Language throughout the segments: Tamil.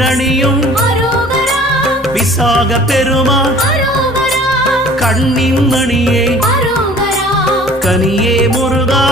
நீரணியும் விசாக பெருமான் கண்ணின் மணியே கனியே முருகா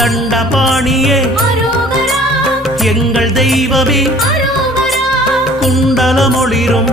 தண்டபாணியே எங்கள் தெய்வமே குண்டலமொளிரும்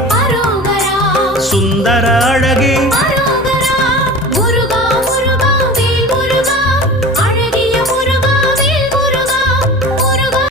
சுந்தர அழகே